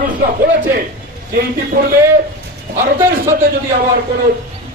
মানুষরা বলেছে যে ইতিপূর্বে ভারতের সাথে যদি আবার কোনো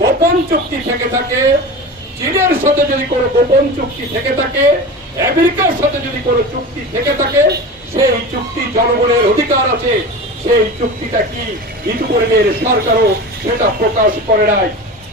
গোপন চুক্তি থেকে থাকে, চীনের সাথে যদি কোনো গোপন চুক্তি থেকে থাকে, আমেরিকার সাথে যদি কোনো চুক্তি থেকে থাকে, সেই চুক্তি জনগণের অধিকার আছে। সেই চুক্তিটা কি ইতিপূর্বের সরকারও সেটা প্রকাশ করে নাই।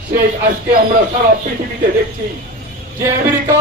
সেই আজকে আমরা সারা পৃথিবীতে দেখছি যে আমেরিকা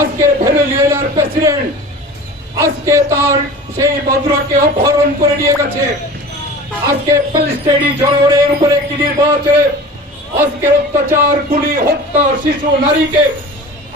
আজকে ভেনেজুয়েলার প্রেসিডেন্ট আজকে তার সেই বদ্রাকে অপহরণ করে নিয়ে গেছে। আজকে প্যালেস্টাইনি জনগণের উপরে একটি নির্বাচনে আজকের অত্যাচার, গুলি, হত্যা, শিশু, নারীকে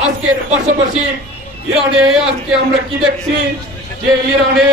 আজকের পাশাপাশি ইরানে আজকে আমরা কি দেখছি যে ইরানে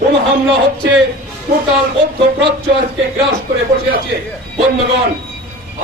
বোমা হামলা হচ্ছে, টোটাল মধ্যপ্রাচ্য আজকে গ্রাস করে বসে আছে। বন্ধুগণ,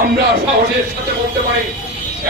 আমরা সাহসের সাথে বলতে পারি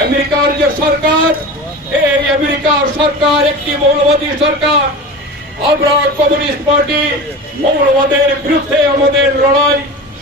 আমেরিকার যে সরকার, এই আমেরিকার সরকার একটি মৌলবাদী সরকার। আমরা কমিউনিস্ট পার্টি মৌলবাদের বিরুদ্ধে আমাদের লড়াই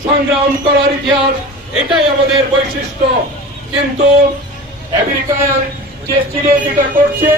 সংগ্রাম করার ইতিহাস, এটাই আমাদের বৈশিষ্ট্য। কিন্তু আমেরিকার যে চীনে যেটা করছে